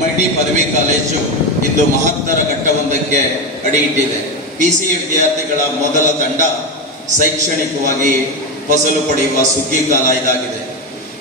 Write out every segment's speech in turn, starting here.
MIT ಪದವಿ college ಇಂದು ಮಹತ್ತರ ಘಟ್ಟವೊಂದಕ್ಕೆ ಅಡಿಯಿಟ್ಟಿದೆ. PCA ವಿದ್ಯಾರ್ಥಿಗಳ ಮೊದಲ ತಂಡ ಶೈಕ್ಷಣಿಕವಾಗಿ ಫಸಲು ಪಡೆಯುವ ಸುಗ್ಗಿ ಕಾಲ ಇದಾಗಿದೆ.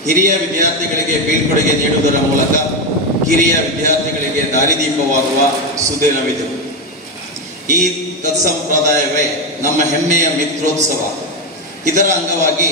ಹಿರಿಯ ವಿದ್ಯಾರ್ಥಿಗಳಿಗೆ ಬೀಳ್ಕೊಡುಗೆ ನೀಡುವುದರ ಮೂಲಕ ಕಿರಿಯ ವಿದ್ಯಾರ್ಥಿಗಳಿಗೆ ದಾರಿದೀಪವಾಗುವ ಸುದಿನವಿದು. ಈ ತತ್ಸಂಪ್ರದಾಯವೇ ನಮ್ಮ ಹೆಮ್ಮೆಯ ಮಿತ್ರೋತ್ಸವ. ಇದರ ಅಂಗವಾಗಿ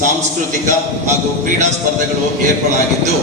ಸಾಂಸ್ಕೃತಿಕ ಹಾಗೂ ಕ್ರೀಡಾ ಸ್ಪರ್ಧೆಗಳು ಏರ್ಪಡಾಗಿದ್ದು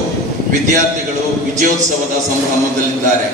ವಿದ್ಯಾರ್ಥಿಗಳು ವಿಜಯೋತ್ಸವದ ಸಂಭ್ರಮದಲ್ಲಿದ್ದಾರೆ.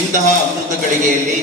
ಇಂತಹ ಅಮೃತ ಗಳಿಗೆಯಲ್ಲಿ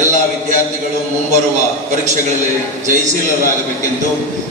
ಎಲ್ಲ ವಿದ್ಯಾರ್ಥಿಗಳು ಮುಂಬರುವ ಪರೀಕ್ಷೆಗಳಲ್ಲಿ ಜಯಶೀಲರಾಗಬೇಕೆಂದು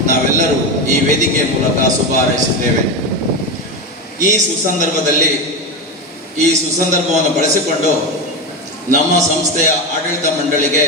ನಾವೆಲ್ಲರೂ ಈ ವೇದಿಕೆಯ ಮೂಲಕ ಶುಭ ಹಾರೈಸುತ್ತೇವೆ. ಈ ಸುಸಂದರ್ಭವನ್ನು ಬಳಸಿಕೊಂಡು ನಮ್ಮ ಸಂಸ್ಥೆಯ ಆಡಳಿತ ಮಂಡಳಿಗೆ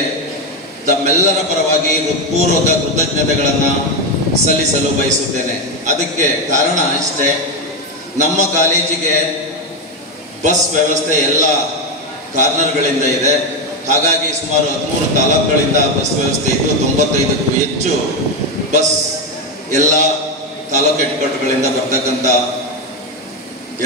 ತಮ್ಮೆಲ್ಲರ ಪರವಾಗಿ ಹೃತ್ಪೂರ್ವಕ ಕೃತಜ್ಞತೆಗಳನ್ನು ಸಲ್ಲಿಸಲು ಬಯಸುತ್ತೇನೆ. ಅದಕ್ಕೆ ಕಾರಣ ಇಷ್ಟೇ, ನಮ್ಮ ಕಾಲೇಜಿಗೆ ಬಸ್ ವ್ಯವಸ್ಥೆ ಎಲ್ಲ ಕಾರ್ನರ್ಗಳಿಂದ ಇದೆ. ಹಾಗಾಗಿ ಸುಮಾರು 13 ತಾಲೂಕುಗಳಿಂದ ಬಸ್ ವ್ಯವಸ್ಥೆ ಇದ್ದು 95ಕ್ಕೂ ಹೆಚ್ಚು ಬಸ್ ಎಲ್ಲ ತಾಲೂಕು ಹೆಡ್ಕ್ವಾರ್ಟರ್ಗಳಿಂದ ಬರ್ತಕ್ಕಂಥ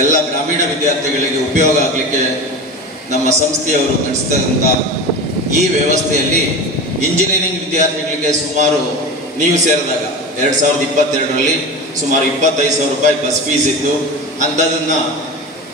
ಎಲ್ಲ ಗ್ರಾಮೀಣ ವಿದ್ಯಾರ್ಥಿಗಳಿಗೆ ಉಪಯೋಗ ಆಗಲಿಕ್ಕೆ ನಮ್ಮ ಸಂಸ್ಥೆಯವರು ನಡೆಸ್ತಕ್ಕಂಥ ಈ ವ್ಯವಸ್ಥೆಯಲ್ಲಿ ಇಂಜಿನಿಯರಿಂಗ್ ವಿದ್ಯಾರ್ಥಿಗಳಿಗೆ ಸುಮಾರು ನೀವು ಸೇರಿದಾಗ 2022ರಲ್ಲಿ ಸುಮಾರು 25,000 ರೂಪಾಯಿ ಬಸ್ ಫೀಸ್ ಇದ್ದು, ಅಂಥದನ್ನು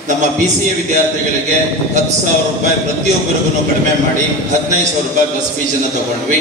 ನಮ್ಮ PCA ವಿದ್ಯಾರ್ಥಿಗಳಿಗೆ 10,000 ರೂಪಾಯಿ ಪ್ರತಿಯೊಬ್ಬರಿಗೂ ಕಡಿಮೆ ಮಾಡಿ 15,000 ರೂಪಾಯಿ ಬಸ್ ಫೀಸನ್ನು ತಗೊಂಡ್ವಿ.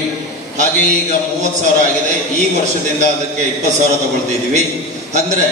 ಹಾಗೆ ಈಗ 30,000 ಆಗಿದೆ. ಈ ವರ್ಷದಿಂದ ಅದಕ್ಕೆ 20,000 ತಗೊಳ್ತಿದ್ದೀವಿ. ಅಂದರೆ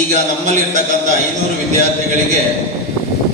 ಈಗ ನಮ್ಮಲ್ಲಿರ್ತಕ್ಕಂಥ 500 ವಿದ್ಯಾರ್ಥಿಗಳಿಗೆ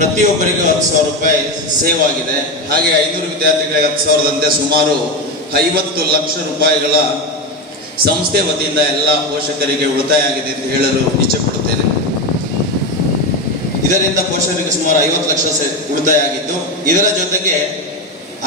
ಪ್ರತಿಯೊಬ್ಬರಿಗೂ 10,000 ರೂಪಾಯಿ ಸೇವ್ ಆಗಿದೆ. ಹಾಗೆ 500 ವಿದ್ಯಾರ್ಥಿಗಳಿಗೆ 10,000ದಂತೆ ಸುಮಾರು 50 ಲಕ್ಷ ರೂಪಾಯಿಗಳ ಸಂಸ್ಥೆ ವತಿಯಿಂದ ಎಲ್ಲ ಪೋಷಕರಿಗೆ ಉಳಿತಾಯ ಆಗಿದೆ ಅಂತ ಹೇಳಲು ಇಚ್ಛೆಪಡುತ್ತೇನೆ. ಇದರಿಂದ ಪೋಷಕರಿಗೆ ಸುಮಾರು 50 ಲಕ್ಷ ಉಳಿತಾಯ ಆಗಿದ್ದು, ಇದರ ಜೊತೆಗೆ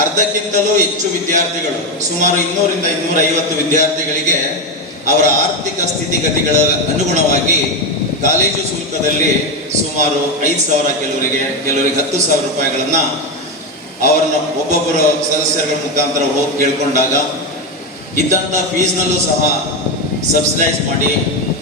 ಅರ್ಧಕ್ಕಿಂತಲೂ ಹೆಚ್ಚು ವಿದ್ಯಾರ್ಥಿಗಳು ಸುಮಾರು 200ರಿಂದ 250 ವಿದ್ಯಾರ್ಥಿಗಳಿಗೆ ಅವರ ಆರ್ಥಿಕ ಸ್ಥಿತಿಗತಿಗಳ ಅನುಗುಣವಾಗಿ ಕಾಲೇಜು ಶುಲ್ಕದಲ್ಲಿ ಸುಮಾರು 5,000, ಕೆಲವರಿಗೆ 10,000 ರೂಪಾಯಿಗಳನ್ನು ಅವರನ್ನ ಒಬ್ಬೊಬ್ಬರು ಸದಸ್ಯರುಗಳ ಮುಖಾಂತರ ಹೋಗಿ ಕೇಳ್ಕೊಂಡಾಗ ಇದ್ದಂಥ ಫೀಸ್ನಲ್ಲೂ ಸಹ ಸಬ್ಸಿಡೈಸ್ ಮಾಡಿ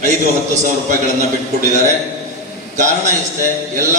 5-10,000 ರೂಪಾಯಿಗಳನ್ನು ಬಿಟ್ಟುಕೊಟ್ಟಿದ್ದಾರೆ. ಕಾರಣ ಇಷ್ಟೇ, ಎಲ್ಲ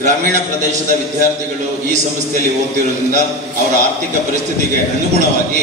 ಗ್ರಾಮೀಣ ಪ್ರದೇಶದ ವಿದ್ಯಾರ್ಥಿಗಳು ಈ ಸಂಸ್ಥೆಯಲ್ಲಿ ಓದ್ತಿರೋದ್ರಿಂದ ಅವರ ಆರ್ಥಿಕ ಪರಿಸ್ಥಿತಿಗೆ ಅನುಗುಣವಾಗಿ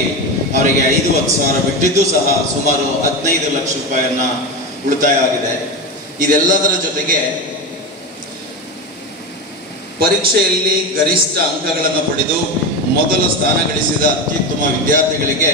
ಅವರಿಗೆ 5-10,000 ಬಿಟ್ಟಿದ್ದು ಸಹ ಸುಮಾರು 15 ಲಕ್ಷ ರೂಪಾಯಿಯನ್ನು ಉಳಿತಾಯವಾಗಿದೆ. ಇದೆಲ್ಲದರ ಜೊತೆಗೆ ಪರೀಕ್ಷೆಯಲ್ಲಿ ಗರಿಷ್ಠ ಅಂಕಗಳನ್ನು ಪಡೆದು ಮೊದಲ ಸ್ಥಾನ ಗಳಿಸಿದ ಅತ್ಯುತ್ತಮ ವಿದ್ಯಾರ್ಥಿಗಳಿಗೆ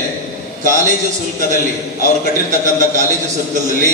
ಕಾಲೇಜು ಶುಲ್ಕದಲ್ಲಿ ಅವರು ಕಟ್ಟಿರ್ತಕ್ಕಂಥ ಕಾಲೇಜು ಶುಲ್ಕದಲ್ಲಿ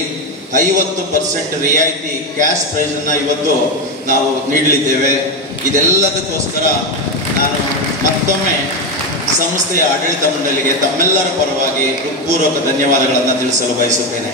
50% ರಿಯಾಯಿತಿ ಕ್ಯಾಶ್ ಪ್ರೈಸನ್ನು ಇವತ್ತು ನಾವು ನೀಡಲಿದ್ದೇವೆ. ಇದೆಲ್ಲದಕ್ಕೋಸ್ಕರ ನಾನು ಮತ್ತೊಮ್ಮೆ ಸಂಸ್ಥೆಯ ಆಡಳಿತ ಮಂಡಳಿಗೆ ತಮ್ಮೆಲ್ಲರ ಪರವಾಗಿ ಹೃತ್ಪೂರ್ವಕ ಧನ್ಯವಾದಗಳನ್ನು ತಿಳಿಸಲು ಬಯಸುತ್ತೇನೆ.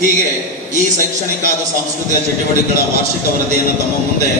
ಹೀಗೆ ಈ ಶೈಕ್ಷಣಿಕ ಹಾಗೂ ಸಾಂಸ್ಕೃತಿಕ ಚಟುವಟಿಕೆಗಳ ವಾರ್ಷಿಕ ವರದಿಯನ್ನು ತಮ್ಮ ಮುಂದೆ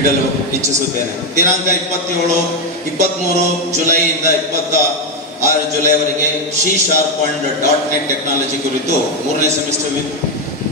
ಇಡಲು ಇಚ್ಛಿಸುತ್ತೇನೆ. ದಿನಾಂಕ 23 ಜುಲೈಯಿಂದ 26 ಜುಲೈವರೆಗೆ C#.NET ಟೆಕ್ನಾಲಜಿ ಕುರಿತು 3ನೇ ಸೆಮಿಸ್ಟರ್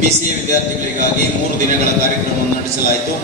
PCA ವಿದ್ಯಾರ್ಥಿಗಳಿಗಾಗಿ 3 ದಿನಗಳ ಕಾರ್ಯಕ್ರಮವನ್ನು ನಡೆಸಲಾಯಿತು.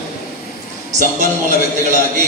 ಸಂಪನ್ಮೂಲ ವ್ಯಕ್ತಿಗಳಾಗಿ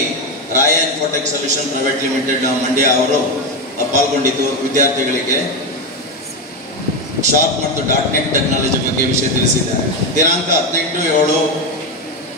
Raya infotech solution private limited Mandya ಅವರು ಪಾಲ್ಗೊಂಡಿದ್ದು ವಿದ್ಯಾರ್ಥಿಗಳಿಗೆ ಶಾರ್ಪ್ ಮತ್ತು .NET ಟೆಕ್ನಾಲಜಿ ಬಗ್ಗೆ ವಿಷಯ ತಿಳಿಸಿದ್ದಾರೆ. ದಿನಾಂಕ 18/7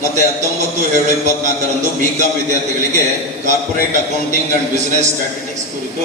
ಮತ್ತು 19/7/24ರಂದು BCom ವಿದ್ಯಾರ್ಥಿಗಳಿಗೆ ಕಾರ್ಪೊರೇಟ್ ಅಕೌಂಟಿಂಗ್ ಅಂಡ್ ಬಿಸಿನೆಸ್ ಸ್ಟ್ರಾಟಜಿಕ್ಸ್ ಕುರಿತು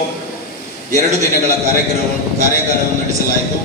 2 ದಿನಗಳ ಕಾರ್ಯಾಗಾರವನ್ನು ನಡೆಸಲಾಯಿತು.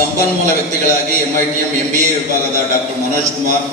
ಸಂಪನ್ಮೂಲ ವ್ಯಕ್ತಿಗಳಾಗಿ MITM MBA ವಿಭಾಗದ doctor Manoj Kumar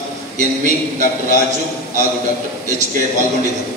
NV, doctor Raju ಹಾಗೂ ಡಾಕ್ಟರ್ HK ಪಾಲ್ಗೊಂಡಿದ್ದರು.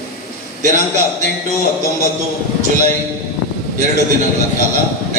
ದಿನಾಂಕ 18-19 ಜುಲೈ 2 ದಿನಗಳ ಕಾಲ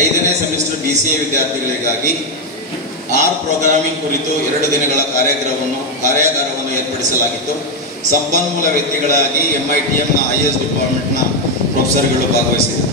5ನೇ ಸೆಮಿಸ್ಟರ್ BCA ವಿದ್ಯಾರ್ಥಿಗಳಿಗಾಗಿ ಆರ್ ಪ್ರೋಗ್ರಾಮಿಂಗ್ ಕುರಿತು 2 ದಿನಗಳ ಕಾರ್ಯಾಗಾರವನ್ನು ಏರ್ಪಡಿಸಲಾಗಿತ್ತು. ಸಂಪನ್ಮೂಲ ವ್ಯಕ್ತಿಗಳಾಗಿ MITMನ IS ಡಿಪಾರ್ಟ್ಮೆಂಟ್ನ ಪ್ರೊಫೆಸರ್ಗಳು ಭಾಗವಹಿಸಿದರು.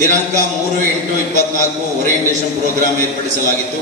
ದಿನಾಂಕ 3/8/24 ಓರಿಯೆಂಟೇಷನ್ ಪ್ರೋಗ್ರಾಮ್ ಏರ್ಪಡಿಸಲಾಗಿತ್ತು.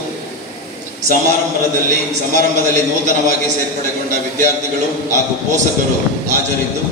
ಸಮಾರಂಭದಲ್ಲಿ ನೂತನವಾಗಿ ಸೇರ್ಪಡೆಗೊಂಡ ವಿದ್ಯಾರ್ಥಿಗಳು ಹಾಗೂ ಪೋಷಕರು ಹಾಜರಿದ್ದು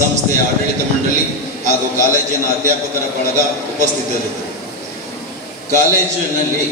ಸಂಸ್ಥೆಯ ಆಡಳಿತ ಮಂಡಳಿ ಹಾಗೂ ಕಾಲೇಜಿನ ಅಧ್ಯಾಪಕರ ಬಳಗ ಉಪಸ್ಥಿತರಿದ್ದರು. ಕಾಲೇಜಿನಲ್ಲಿ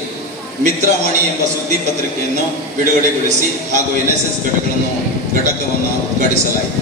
ಮಿತ್ರವಾಣಿ ಎಂಬ ಸುದ್ದಿ ಪತ್ರಿಕೆಯನ್ನು ಬಿಡುಗಡೆಗೊಳಿಸಿ ಹಾಗೂ NSS ಘಟಕವನ್ನು ಉದ್ಘಾಟಿಸಲಾಯಿತು.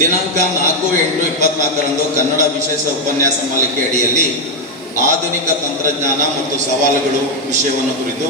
ದಿನಾಂಕ 4/8/24ರಂದು ಕನ್ನಡ ವಿಶೇಷ ಉಪನ್ಯಾಸ ಮಾಲಿಕೆ ಅಡಿಯಲ್ಲಿ ಆಧುನಿಕ ತಂತ್ರಜ್ಞಾನ ಮತ್ತು ಸವಾಲುಗಳು ವಿಷಯವನ್ನು ಕುರಿತು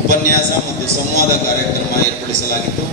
ಉಪನ್ಯಾಸ ಮತ್ತು ಸಂವಾದ ಕಾರ್ಯಕ್ರಮ ಏರ್ಪಡಿಸಲಾಗಿತ್ತು.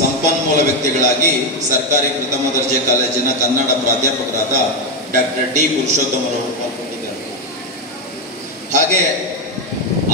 ಸಂಪನ್ಮೂಲ ವ್ಯಕ್ತಿಗಳಾಗಿ ಸರ್ಕಾರಿ ಪ್ರಥಮ ದರ್ಜೆ ಕಾಲೇಜಿನ ಕನ್ನಡ ಪ್ರಾಧ್ಯಾಪಕರಾದ ಡಾಕ್ಟರ್ ಡಿ ಪುರುಷೋತ್ತಮರವರು ಪಾಲ್ಗೊಂಡಿದ್ದರು. ಹಾಗೆ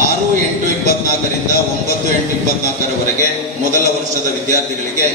6-8-24ರಿಂದ 9-8-24ರವರೆಗೆ ಮೊದಲ ವರ್ಷದ ವಿದ್ಯಾರ್ಥಿಗಳಿಗೆ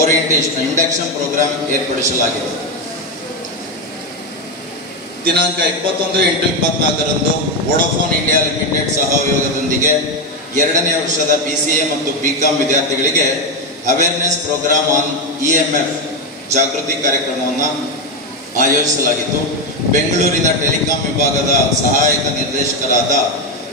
ಓರಿಯೆಂಟೇಷನ್ ಇಂಡಕ್ಷನ್ ಪ್ರೋಗ್ರಾಂ ಏರ್ಪಡಿಸಲಾಗಿದೆ. ದಿನಾಂಕ 21-8-24ರಂದು ವೋಡಾಫೋನ್ ಇಂಡಿಯಾ ಲಿಮಿಟೆಡ್ ಸಹಯೋಗದೊಂದಿಗೆ 2ನೇ ವರ್ಷದ BCA ಮತ್ತು BCom ವಿದ್ಯಾರ್ಥಿಗಳಿಗೆ ಅವೇರ್ನೆಸ್ ಪ್ರೋಗ್ರಾಮ್ ಆನ್ EMF ಜಾಗೃತಿ ಕಾರ್ಯಕ್ರಮವನ್ನು ಆಯೋಜಿಸಲಾಗಿತ್ತು. ಬೆಂಗಳೂರಿನ ಟೆಲಿಕಾಂ ವಿಭಾಗದ ಸಹಾಯಕ ನಿರ್ದೇಶಕರಾದ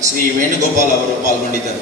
ಶ್ರೀ ವೇಣುಗೋಪಾಲ್ ಅವರು ಪಾಲ್ಗೊಂಡಿದ್ದರು.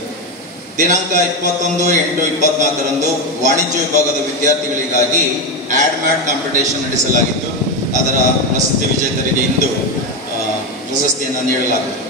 ದಿನಾಂಕ 21-8-24ರಂದು ವಾಣಿಜ್ಯ ವಿಭಾಗದ ವಿದ್ಯಾರ್ಥಿಗಳಿಗಾಗಿ AdMat ಕಾಂಪಿಟೇಷನ್ ನಡೆಸಲಾಗಿತ್ತು. ಅದರ ಪ್ರಶಸ್ತಿ ವಿಜೇತರಿಗೆ ಇಂದು ಪ್ರಶಸ್ತಿಯನ್ನು ನೀಡಲಾಗುತ್ತದೆ.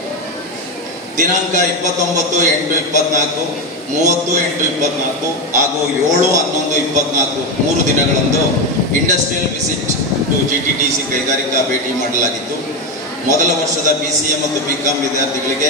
ದಿನಾಂಕ 29-8-24, 30-8-24 ಹಾಗೂ 7-11-24 3 ದಿನಗಳಂದು ಇಂಡಸ್ಟ್ರಿಯಲ್ ವಿಸಿಟ್ ಟು GTTC ಕೈಗಾರಿಕಾ ಭೇಟಿ ಮಾಡಲಾಗಿತ್ತು. ಮೊದಲ ವರ್ಷದ BCA ಮತ್ತು BCom ವಿದ್ಯಾರ್ಥಿಗಳಿಗೆ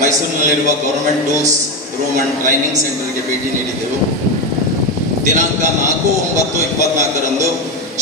ಮೈಸೂರಿನಲ್ಲಿರುವ government tools room and training ಸೆಂಟರ್ಗೆ ಭೇಟಿ ನೀಡಿದ್ದೆವು. ದಿನಾಂಕ 4-9-24ರಂದು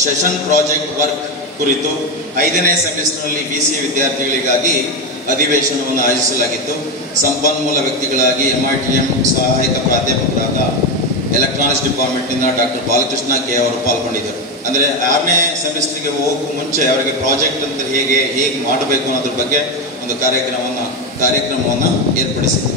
ಸೆಷನ್ ಪ್ರಾಜೆಕ್ಟ್ ವರ್ಕ್ ಕುರಿತು 5ನೇ ಸೆಮಿಸ್ಟರ್ನಲ್ಲಿ BCA ವಿದ್ಯಾರ್ಥಿಗಳಿಗಾಗಿ ಅಧಿವೇಶನವನ್ನು ಆಯೋಜಿಸಲಾಗಿತ್ತು. ಸಂಪನ್ಮೂಲ ವ್ಯಕ್ತಿಗಳಾಗಿ MITM ಸಹಾಯಕ ಪ್ರಾಧ್ಯಾಪಕರಾದ ಎಲೆಕ್ಟ್ರಾನಿಕ್ಸ್ ಡಿಪಾರ್ಟ್ಮೆಂಟ್ನಿಂದ ಡಾಕ್ಟರ್ ಬಾಲಕೃಷ್ಣ ಕೆ ಅವರು ಪಾಲ್ಗೊಂಡಿದ್ದರು. ಅಂದರೆ 6ನೇ ಸೆಮಿಸ್ಟರ್ಗೆ ಹೋಗೋಕ್ಕೂ ಮುಂಚೆ ಅವರಿಗೆ ಪ್ರಾಜೆಕ್ಟ್ ಅಂತ ಹೇಗೆ ಮಾಡಬೇಕು ಅನ್ನೋದ್ರ ಬಗ್ಗೆ ಒಂದು ಕಾರ್ಯಕ್ರಮವನ್ನು ಏರ್ಪಡಿಸಿದರು.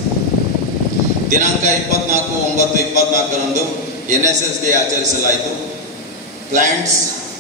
ದಿನಾಂಕ 24-9-24ರಂದು NSS ಡೇ ಆಚರಿಸಲಾಯಿತು.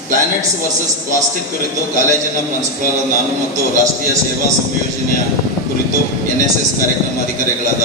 ಪ್ಲಾನೆಟ್ಸ್ ವರ್ಸಸ್ ಪ್ಲಾಸ್ಟಿಕ್ ಕುರಿತು ಕಾಲೇಜಿನ ಪ್ರಿನ್ಸಿಪಾಲ್ ನಾನು ಮತ್ತು ರಾಷ್ಟ್ರೀಯ ಸೇವಾ ಸಂಯೋಜನೆಯ ಕುರಿತು NSS ಕಾರ್ಯಕ್ರಮ ಅಧಿಕಾರಿಗಳಾದ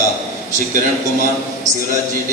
ಶ್ರೀ ಕಿರಣ್ ಕುಮಾರ್, ಶಿವರಾಜ್ GD,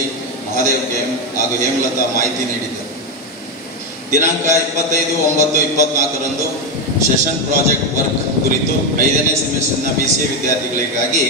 ಮಹಾದೇವ್ KM ಹಾಗೂ ಹೇಮಲತಾ ಮಾಹಿತಿ ನೀಡಿದ್ದರು. ದಿನಾಂಕ 25-9-24ರಂದು ಸೆಷನ್ ಪ್ರಾಜೆಕ್ಟ್ ವರ್ಕ್ ಕುರಿತು 5ನೇ ಸೆಮಿಸ್ಟರ್ನ BCA ವಿದ್ಯಾರ್ಥಿಗಳಿಗಾಗಿ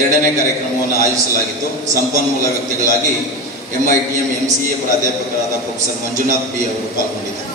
2ನೇ ಕಾರ್ಯಕ್ರಮವನ್ನು ಆಯೋಜಿಸಲಾಗಿತ್ತು. ಸಂಪನ್ಮೂಲ ವ್ಯಕ್ತಿಗಳಾಗಿ MITM MCA ಪ್ರಾಧ್ಯಾಪಕರಾದ ಪ್ರೊಫೆಸರ್ ಮಂಜುನಾಥ್ B ಅವರು ಪಾಲ್ಗೊಂಡಿದ್ದರು.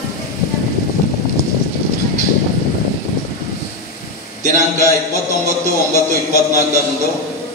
ದಿನಾಂಕ 29-9-24ರಂದು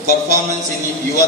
ಪರ್ಫಾರ್ಮೆನ್ಸ್ ಇನ್ ಯುವ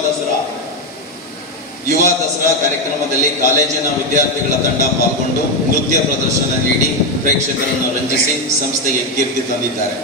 ದಸರಾ ಕಾರ್ಯಕ್ರಮದಲ್ಲಿ ಕಾಲೇಜಿನ ವಿದ್ಯಾರ್ಥಿಗಳ ತಂಡ ಪಾಲ್ಗೊಂಡು ನೃತ್ಯ ಪ್ರದರ್ಶನ ನೀಡಿ ಪ್ರೇಕ್ಷಕರನ್ನು ರಂಜಿಸಿ ಸಂಸ್ಥೆಗೆ ಕೀರ್ತಿ ತಂದಿದ್ದಾರೆ.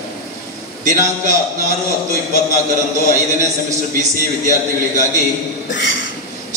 ದಿನಾಂಕ 16-10-24ರಂದು 5ನೇ ಸೆಮಿಸ್ಟರ್ BCA ವಿದ್ಯಾರ್ಥಿಗಳಿಗಾಗಿ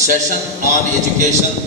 session on education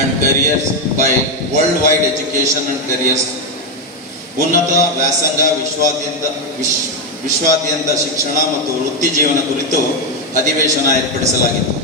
and careers by world wide education and careers ಉನ್ನತ ವ್ಯಾಸಂಗ ವಿಶ್ವಾದ್ಯಂತ ಶಿಕ್ಷಣ ಮತ್ತು ವೃತ್ತಿ ಜೀವನ ಕುರಿತು ಅಧಿವೇಶನ ಏರ್ಪಡಿಸಲಾಗಿತ್ತು.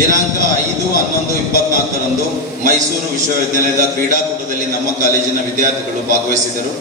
ದಿನಾಂಕ 5-11-24ರಂದು ಮೈಸೂರು ವಿಶ್ವವಿದ್ಯಾಲಯದ ಕ್ರೀಡಾಕೂಟದಲ್ಲಿ ನಮ್ಮ ಕಾಲೇಜಿನ ವಿದ್ಯಾರ್ಥಿಗಳು ಭಾಗವಹಿಸಿದರು.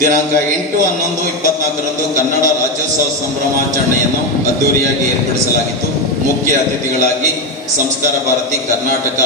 ದಿನಾಂಕ 8-11-24ರಂದು ಕನ್ನಡ ರಾಜ್ಯೋತ್ಸವ ಸಂಭ್ರಮಾಚರಣೆಯನ್ನು ಅದ್ದೂರಿಯಾಗಿ ಏರ್ಪಡಿಸಲಾಗಿತ್ತು. ಮುಖ್ಯ ಅತಿಥಿಗಳಾಗಿ ಸಂಸ್ಕಾರ ಭಾರತಿ ಕರ್ನಾಟಕ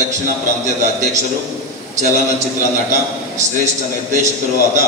ದಕ್ಷಿಣ ಪ್ರಾಂತ್ಯದ ಅಧ್ಯಕ್ಷರು, ಚಲನಚಿತ್ರ ನಟ, ಶ್ರೇಷ್ಠ ನಿರ್ದೇಶಕರೂ ಆದ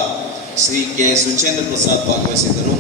ಶ್ರೀ ಕೆ ಸುಚೇಂದ್ರ ಪ್ರಸಾದ್ ಭಾಗವಹಿಸಿದ್ದರು.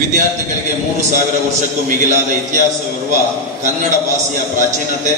ವಿದ್ಯಾರ್ಥಿಗಳಿಗೆ 3000 ವರ್ಷಕ್ಕೂ ಮಿಗಿಲಾದ ಇತಿಹಾಸವಿರುವ ಕನ್ನಡ ಭಾಷೆಯ ಪ್ರಾಚೀನತೆ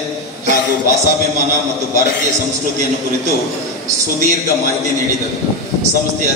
ಹಾಗೂ ಭಾಷಾಭಿಮಾನ ಮತ್ತು ಭಾರತೀಯ ಸಂಸ್ಕೃತಿಯನ್ನು ಕುರಿತು ಸುದೀರ್ಘ ಮಾಹಿತಿ ನೀಡಿದರು. ಸಂಸ್ಥೆಯ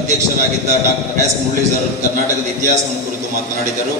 ಅಧ್ಯಕ್ಷರಾಗಿದ್ದ ಡಾಕ್ಟರ್ S. ಮುರಳಿ ಸರ್ ಕರ್ನಾಟಕದ ಇತಿಹಾಸವನ್ನು ಕುರಿತು ಮಾತನಾಡಿದರು.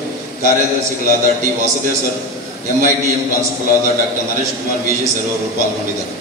ಕಾರ್ಯದರ್ಶಿಗಳಾದ ಟಿ ವಾಸುದೇವ್ ಸರ್, MITM ಪ್ರಾಂಶುಪಾಲ ಆದ doctor Naresh Kumar VG sir ಅವರು ಪಾಲ್ಗೊಂಡಿದ್ದರು.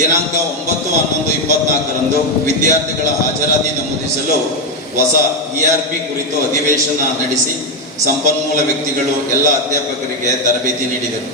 ದಿನಾಂಕ 9-11-24ರಂದು ವಿದ್ಯಾರ್ಥಿಗಳ ಹಾಜರಾತಿ ನಮೂದಿಸಲು ಹೊಸ ERP ಕುರಿತು ಅಧಿವೇಶನ ನಡೆಸಿ ಸಂಪನ್ಮೂಲ ವ್ಯಕ್ತಿಗಳು ಎಲ್ಲ ಅಧ್ಯಾಪಕರಿಗೆ ತರಬೇತಿ ನೀಡಿದರು.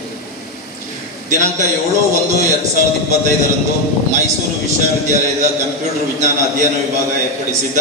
ದಿನಾಂಕ 7-1-2025ರಂದು ಮೈಸೂರು ವಿಶ್ವವಿದ್ಯಾಲಯದ ಕಂಪ್ಯೂಟರ್ ವಿಜ್ಞಾನ ಅಧ್ಯಯನ ವಿಭಾಗ ಏರ್ಪಡಿಸಿದ್ದ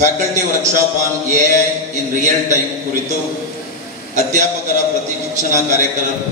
faculty workshop on AI in real time ಕುರಿತು ಅಧ್ಯಾಪಕರ ಪ್ರತಿಶಿಕ್ಷಣ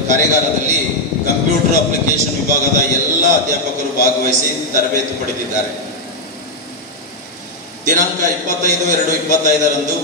ಕಾರ್ಯಾಗಾರದಲ್ಲಿ ಕಂಪ್ಯೂಟರ್ ಅಪ್ಲಿಕೇಶನ್ ವಿಭಾಗದ ಎಲ್ಲ ಅಧ್ಯಾಪಕರು ಭಾಗವಹಿಸಿ ತರಬೇತಿ ಪಡೆದಿದ್ದಾರೆ. ದಿನಾಂಕ 25-2-25ರಂದು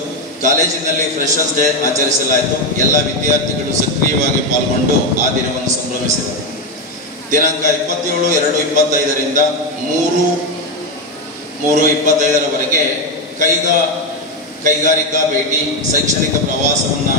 ಕಾಲೇಜಿನಲ್ಲಿ ಫ್ರೆಷರ್ಸ್ ಡೇ ಆಚರಿಸಲಾಯಿತು. ಎಲ್ಲ ವಿದ್ಯಾರ್ಥಿಗಳು ಸಕ್ರಿಯವಾಗಿ ಪಾಲ್ಗೊಂಡು ಆ ದಿನವನ್ನು ಸಂಭ್ರಮಿಸಿದರು. ದಿನಾಂಕ 27-2-25ರಿಂದ 3-3-25ರವರೆಗೆ ಕೈಗಾರಿಕಾ ಭೇಟಿ ಶೈಕ್ಷಣಿಕ ಪ್ರವಾಸವನ್ನು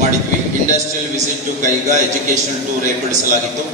ಮಾಡಿದ್ವಿ. Industrial visit to Kaiga educational tour ಏರ್ಪಡಿಸಲಾಗಿತ್ತು.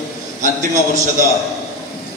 ಅಂತಿಮ ವರ್ಷದ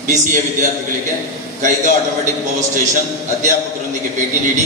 BCA ವಿದ್ಯಾರ್ಥಿಗಳಿಗೆ ಕೈಗಾ ಆಟೋಮೆಟಿಕ್ ಪವರ್ ಸ್ಟೇಷನ್ ಅಧ್ಯಾಪಕರೊಂದಿಗೆ ಭೇಟಿ ನೀಡಿ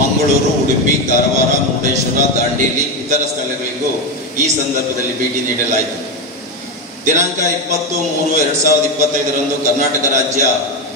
ಮಂಗಳೂರು, ಉಡುಪಿ, ಕಾರವಾರ, ಮುರುಡೇಶ್ವರ, ದಾಂಡೇಲಿ ಇತರ ಸ್ಥಳಗಳಿಗೂ ಈ ಸಂದರ್ಭದಲ್ಲಿ ಭೇಟಿ ನೀಡಲಾಯಿತು. ದಿನಾಂಕ 20-3-2025 ಕರ್ನಾಟಕ ರಾಜ್ಯ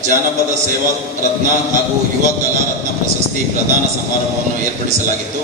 ಜಾನಪದ ಸೇವಾ ರತ್ನ ಹಾಗೂ ಯುವ ಕಲಾ ರತ್ನ ಪ್ರಶಸ್ತಿ ಪ್ರದಾನ ಸಮಾರಂಭವನ್ನು ಏರ್ಪಡಿಸಲಾಗಿತ್ತು.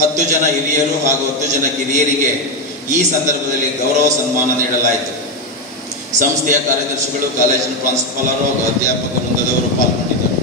10 ಜನ ಹಿರಿಯರು ಹಾಗೂ 10 ಜನ ಕಿರಿಯರಿಗೆ ಈ ಸಂದರ್ಭದಲ್ಲಿ ಗೌರವ ಸನ್ಮಾನ ನೀಡಲಾಯಿತು. ಸಂಸ್ಥೆಯ ಕಾರ್ಯದರ್ಶಿಗಳು, ಕಾಲೇಜಿನ ಪ್ರಾಂಶುಪಾಲರು ಹಾಗೂ ಅಧ್ಯಾಪಕ ವೃಂದದವರು ಪಾಲ್ಗೊಂಡಿದ್ದರು.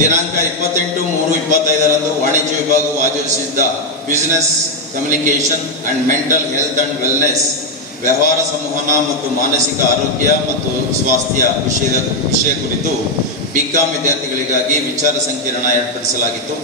ದಿನಾಂಕ 28-3-25 ವಾಣಿಜ್ಯ ವಿಭಾಗವು ಆಯೋಜಿಸಿದ್ದ business communication and mental health and wellness, ವ್ಯವಹಾರ ಸಂವಹನ ಮತ್ತು ಮಾನಸಿಕ ಆರೋಗ್ಯ ಮತ್ತು ಸ್ವಾಸ್ಥ್ಯ ವಿಷಯ ಕುರಿತು ಬಿಕಾಂ ವಿದ್ಯಾರ್ಥಿಗಳಿಗಾಗಿ ವಿಚಾರ ಸಂಕಿರಣ ಏರ್ಪಡಿಸಲಾಗಿತ್ತು.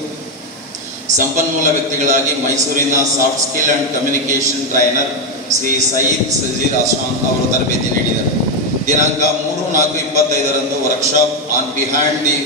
ಸಂಪನ್ಮೂಲ ವ್ಯಕ್ತಿಗಳಾಗಿ ಮೈಸೂರಿನ soft skill and communication trainer Shri Sayeed Sajeer Ashan ಅವರು ತರಬೇತಿ ನೀಡಿದರು. ದಿನಾಂಕ 3-4-25 workshop on behind the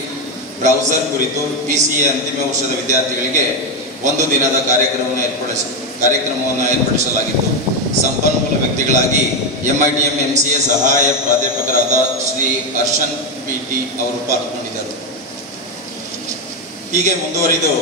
browser ಕುರಿತು PCA ಅಂತಿಮ ವರ್ಷದ ವಿದ್ಯಾರ್ಥಿಗಳಿಗೆ 1 ದಿನದ ಕಾರ್ಯಕ್ರಮವನ್ನು ಏರ್ಪಡಿಸಲಾಗಿತ್ತು. ಸಂಪನ್ಮೂಲ ವ್ಯಕ್ತಿಗಳಾಗಿ MITM MCA ಸಹಾಯ ಪ್ರಾಧ್ಯಾಪಕರಾದ ಶ್ರೀ ಹರ್ಷನ್ PT ಅವರು ಪಾಲ್ಗೊಂಡಿದ್ದರು. ಹೀಗೆ ಮುಂದುವರಿದು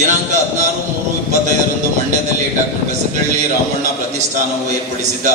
ದಿನಾಂಕ 16-3-25 ಮಂಡ್ಯದಲ್ಲಿ ಡಾಕ್ಟರ್ ಬೆಸಗಳ್ಳಿ ರಾಮಣ್ಣ ಪ್ರತಿಷ್ಠಾನವು ಏರ್ಪಡಿಸಿದ್ದ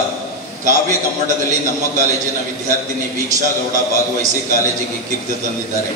ಕಾವ್ಯ ಕಮ್ಮಟದಲ್ಲಿ ನಮ್ಮ ಕಾಲೇಜಿನ ವಿದ್ಯಾರ್ಥಿನಿ ವೀಕ್ಷಾ ಗೌಡ ಭಾಗವಹಿಸಿ ಕಾಲೇಜಿಗೆ ಕೀರ್ತಿ ತಂದಿದ್ದಾರೆ.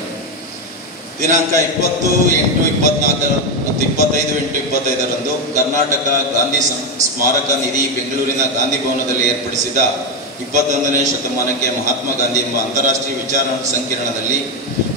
ದಿನಾಂಕ 20-8-24 ಮತ್ತು 25-8-25 ಕರ್ನಾಟಕ ಗಾಂಧಿ ಸ್ಮಾರಕ ನಿಧಿ ಬೆಂಗಳೂರಿನ ಗಾಂಧಿ ಭವನದಲ್ಲಿ ಏರ್ಪಡಿಸಿದ 21ನೇ ಶತಮಾನಕ್ಕೆ ಮಹಾತ್ಮ ಗಾಂಧಿ ಎಂಬ ಅಂತಾರಾಷ್ಟ್ರೀಯ ವಿಚಾರ ಸಂಕಿರಣದಲ್ಲಿ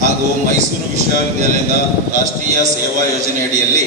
ಹಾಗೂ ಮೈಸೂರು ವಿಶ್ವವಿದ್ಯಾಲಯದ ರಾಷ್ಟ್ರೀಯ ಸೇವಾ ಯೋಜನೆಯಡಿಯಲ್ಲಿ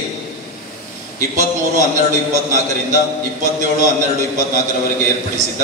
23-12-24 27-12-24 ಏರ್ಪಡಿಸಿದ್ದ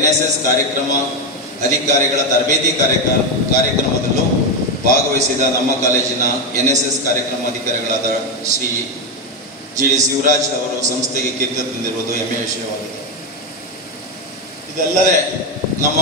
NSS ಕಾರ್ಯಕ್ರಮ ಅಧಿಕಾರಿಗಳ ತರಬೇತಿ ಕಾರ್ಯಕ್ರಮದಲ್ಲೂ ಭಾಗವಹಿಸಿದ ನಮ್ಮ ಕಾಲೇಜಿನ NSS ಕಾರ್ಯಕ್ರಮ ಅಧಿಕಾರಿಗಳಾದ ಶ್ರೀ GD ಶಿವರಾಜ್ ಅವರು ಸಂಸ್ಥೆಗೆ ಕೀರ್ತಿ ತಂದಿರುವುದು ಹೆಮ್ಮೆಯ ವಿಷಯವಾಗಿದೆ. ಇದಲ್ಲದೆ ನಮ್ಮ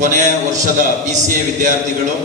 ಕೊನೆಯ ವರ್ಷದ PCA ವಿದ್ಯಾರ್ಥಿಗಳು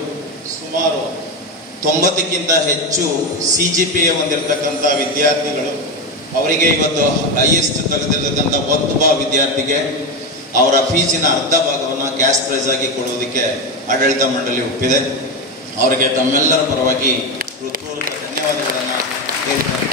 ಸುಮಾರು 90ಕ್ಕಿಂತ ಹೆಚ್ಚು CGPA ಹೊಂದಿರತಕ್ಕಂಥ ವಿದ್ಯಾರ್ಥಿಗಳು, ಅವರಿಗೆ ಇವತ್ತು ಹೈಯೆಸ್ಟ್ ತೆಗೆದಿರತಕ್ಕಂಥ ಒಬ್ಬ ವಿದ್ಯಾರ್ಥಿಗೆ ಅವರ ಫೀಸಿನ ಅರ್ಧ ಭಾಗವನ್ನು ಕ್ಯಾಶ್ ಪ್ರೈಸ್ ಆಗಿ ಕೊಡುವುದಕ್ಕೆ ಆಡಳಿತ ಮಂಡಳಿ ಒಪ್ಪಿದೆ. ಅವರಿಗೆ ತಮ್ಮೆಲ್ಲರ ಪರವಾಗಿ ಹೃತ್ಪೂರ್ವಕ ಧನ್ಯವಾದಗಳನ್ನು ಹೇಳ್ತಾರೆ.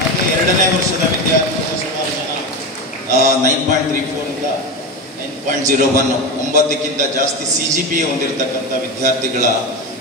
ಹಾಗೆ 2ನೇ ವರ್ಷದ ವಿದ್ಯಾರ್ಥಿಗಳು ಸುಮಾರು ಜನ 9.34 9.01 9ಕ್ಕಿಂತ ಜಾಸ್ತಿ CGPA ಹೊಂದಿರತಕ್ಕಂಥ ವಿದ್ಯಾರ್ಥಿಗಳ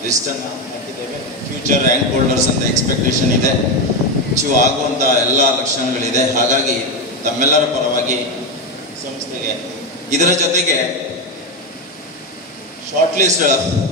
ಲಿಸ್ಟನ್ನು ಹಾಕಿದ್ದೇವೆ. ಫ್ಯೂಚರ್ ರ್ಯಾಂಕ್ ಹೋಲ್ಡರ್ಸ್ ಅಂತ ಎಕ್ಸ್ಪೆಕ್ಟೇಷನ್ ಇದೆ, ಅಚೀವ್ ಆಗುವಂಥ ಎಲ್ಲ ಲಕ್ಷಣಗಳಿದೆ. ಹಾಗಾಗಿ ತಮ್ಮೆಲ್ಲರ ಪರವಾಗಿ ಸಂಸ್ಥೆಗೆ ಇದರ ಜೊತೆಗೆ ಶಾರ್ಟ್ ಲಿಸ್ಟ್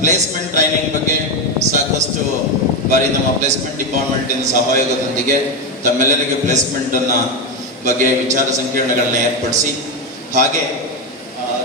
ಪ್ಲೇಸ್ಮೆಂಟ್ ಟ್ರೈನಿಂಗ್ ಬಗ್ಗೆ ಸಾಕಷ್ಟು ಬಾರಿ ನಮ್ಮ ಪ್ಲೇಸ್ಮೆಂಟ್ ಡಿಪಾರ್ಟ್ಮೆಂಟಿನ ಸಹಯೋಗದೊಂದಿಗೆ ತಮ್ಮೆಲ್ಲರಿಗೆ ಪ್ಲೇಸ್ಮೆಂಟನ್ನು ಬಗ್ಗೆ ವಿಚಾರ ಸಂಕಿರಣಗಳನ್ನ ಏರ್ಪಡಿಸಿ, ಹಾಗೆ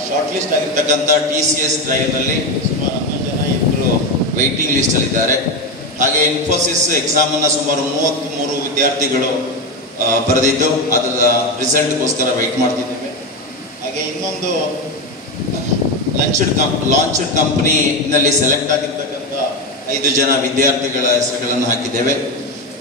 ಶಾರ್ಟ್ ಲಿಸ್ಟ್ ಆಗಿರ್ತಕ್ಕಂಥ TCS ಡ್ರೈವ್ನಲ್ಲಿ ಸುಮಾರು 11 ಜನ ಇಬ್ಬರು ವೆಯ್ಟಿಂಗ್ ಲಿಸ್ಟಲ್ಲಿದ್ದಾರೆ. ಹಾಗೆ ಇನ್ಫೋಸಿಸ್ ಎಕ್ಸಾಮನ್ನು ಸುಮಾರು 33 ವಿದ್ಯಾರ್ಥಿಗಳು ಬರೆದಿದ್ದು ಅದರ ರಿಸಲ್ಟ್ಗೋಸ್ಕರ ವೆಯ್ಟ್ ಮಾಡ್ತಿದ್ದೇವೆ. ಹಾಗೆ ಇನ್ನೊಂದು ಲಾಂಚ್ಡ್ ಕಂಪ್ನಿನಲ್ಲಿ ಸೆಲೆಕ್ಟ್ ಆಗಿರ್ತಕ್ಕಂಥ 5 ಜನ ವಿದ್ಯಾರ್ಥಿಗಳ ಹೆಸರುಗಳನ್ನು ಹಾಕಿದ್ದೇವೆ.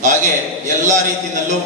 ಹಾಗೆ ಎಲ್ಲ ರೀತಿಯಲ್ಲೂ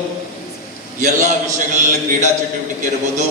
ಎಲ್ಲ ವಿಷಯಗಳಲ್ಲಿ ಕ್ರೀಡಾ ಚಟುವಟಿಕೆ ಇರ್ಬೋದು,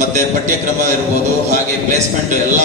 ಮತ್ತು ಪಠ್ಯಕ್ರಮ ಇರ್ಬೋದು, ಹಾಗೆ ಪ್ಲೇಸ್ಮೆಂಟ್ ಎಲ್ಲ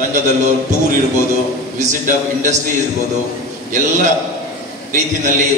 ರಂಗದಲ್ಲೂ ಟೂರ್ ಇರ್ಬೋದು, ವಿಸಿಟ್ ಆಫ್ ಇಂಡಸ್ಟ್ರಿ ಇರ್ಬೋದು, ಎಲ್ಲ ರೀತಿಯಲ್ಲಿ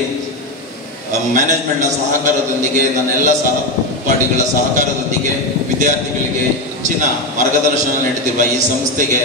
ಮ್ಯಾನೇಜ್ಮೆಂಟ್ನ ಸಹಕಾರದೊಂದಿಗೆ ನನ್ನೆಲ್ಲ ಸಹಪಾಠಿಗಳ ಸಹಕಾರದೊಂದಿಗೆ ವಿದ್ಯಾರ್ಥಿಗಳಿಗೆ ಹೆಚ್ಚಿನ ಮಾರ್ಗದರ್ಶನ ನೀಡುತ್ತಿರುವ ಈ ಸಂಸ್ಥೆಗೆ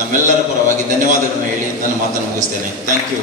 ನಮ್ಮೆಲ್ಲರ ಪರವಾಗಿ ಧನ್ಯವಾದಗಳನ್ನು ಹೇಳಿ ನನ್ನ ಮಾತನ್ನು ಮುಗಿಸ್ತೇನೆ. Thank you.